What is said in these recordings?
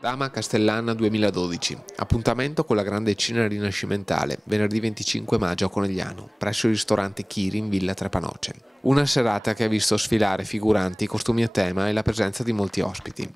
Dama Castellana 2012, appuntamento con la grande cena rinascimentale, venerdì 25 maggio a Conegliano, presso il ristorante Chiri in Villa Trepanoce. Una serata che ha visto sfilare figuranti, costumi a tema e la presenza di molti ospiti.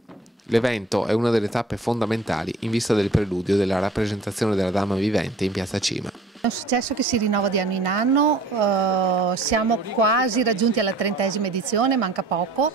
L'evento è una delle tappe fondamentali in vista del preludio della rappresentazione della Dama vivente in Piazza Cima. È un successo che si rinnova di anno in anno, siamo quasi raggiunti alla 30ª edizione, manca poco.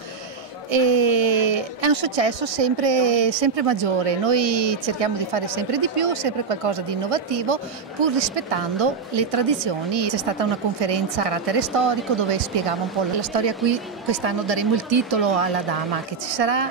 E è un successo sempre maggiore, noi cerchiamo di fare sempre di più, sempre qualcosa di innovativo, pur rispettando le tradizioni. C'è stata una conferenza a carattere storico dove spiegavo un po' la storia qui, quest'anno daremo il titolo alla Dama che ci sarà,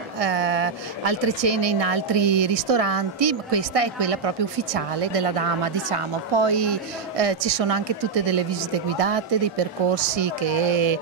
altre cene in altri ristoranti, ma questa è quella proprio ufficiale della Dama, diciamo. Poi ci sono anche tutte delle visite guidate, dei percorsi che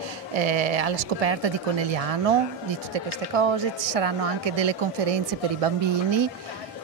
alla scoperta di Conegliano, di tutte queste cose, ci saranno anche delle conferenze per i bambini,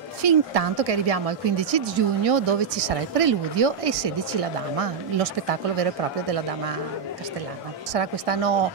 fin tanto che arriviamo al 15 giugno dove ci sarà il preludio e il 16 la Dama, lo spettacolo vero e proprio della Dama Castellana. Sarà quest'anno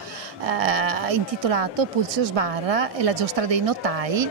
intitolato Pulsio Sbarra e la giostra dei notai.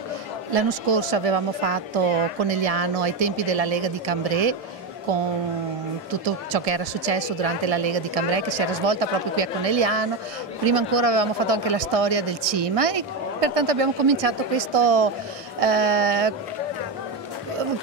L'anno scorso avevamo fatto Conegliano ai tempi della Lega di Cambrai, con tutto ciò che era successo durante la Lega di Cambrai che si era svolta proprio qui a Conegliano. Prima ancora avevamo fatto anche la storia del Cima e pertanto abbiamo cominciato questo,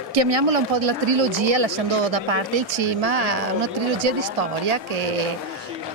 chiamiamola un po' della trilogia, lasciando da parte il Cima, una trilogia di storia che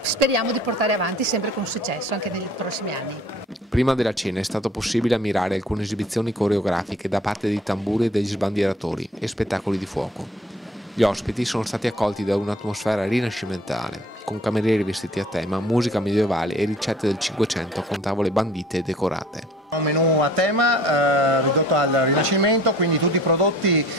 speriamo di portare avanti sempre con successo anche nei prossimi anni. Prima della cena è stato possibile ammirare alcune esibizioni coreografiche da parte dei tamburi e degli sbandieratori e spettacoli di fuoco. Gli ospiti sono stati accolti da un'atmosfera rinascimentale, con camerieri vestiti a tema, musica medievale e ricette del Cinquecento con tavole bandite e decorate. Un menù a tema ridotto al Rinascimento, quindi tutti i prodotti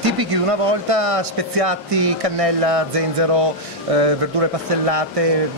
tipici di una volta, speziati, cannella, zenzero, verdure pastellate,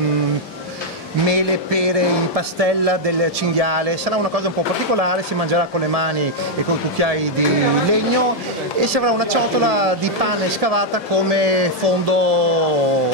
mele, pere in pastella del cinghiale. Sarà una cosa un po' particolare, si mangerà con le mani e con cucchiai di legno e si avrà una ciotola di pane scavata come fondo,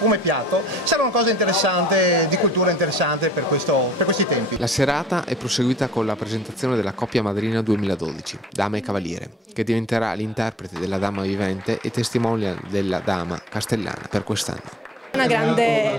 come piatto. Sarà una cosa interessante, di cultura interessante per questi tempi. La serata è proseguita con la presentazione della coppia madrina 2012, Dama e Cavaliere, che diventerà l'interprete della Dama vivente e testimonial della Dama Castellana per quest'anno. Una grande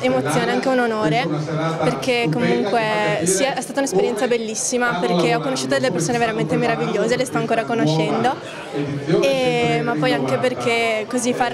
emozione, anche un onore, perché comunque sì, è stata un'esperienza bellissima, perché ho conosciuto delle persone veramente meravigliose, le sto ancora conoscendo, ma poi anche perché così far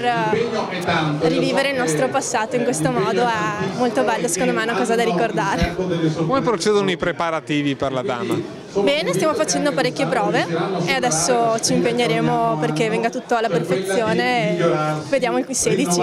rivivere il nostro passato in questo modo è molto bello, secondo me è una cosa da ricordare. Come procedono i preparativi per la Dama? Bene, stiamo facendo parecchie prove e adesso ci impegneremo perché venga tutto alla perfezione e vediamo il 16.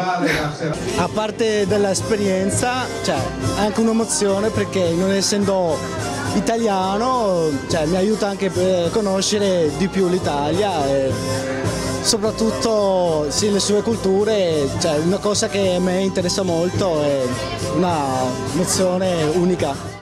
A parte dell'esperienza, c'è anche un'emozione perché non essendo italiano mi aiuta anche per conoscere di più l'Italia e soprattutto sì, le sue culture, una cosa che a me interessa molto, è una nozione unica.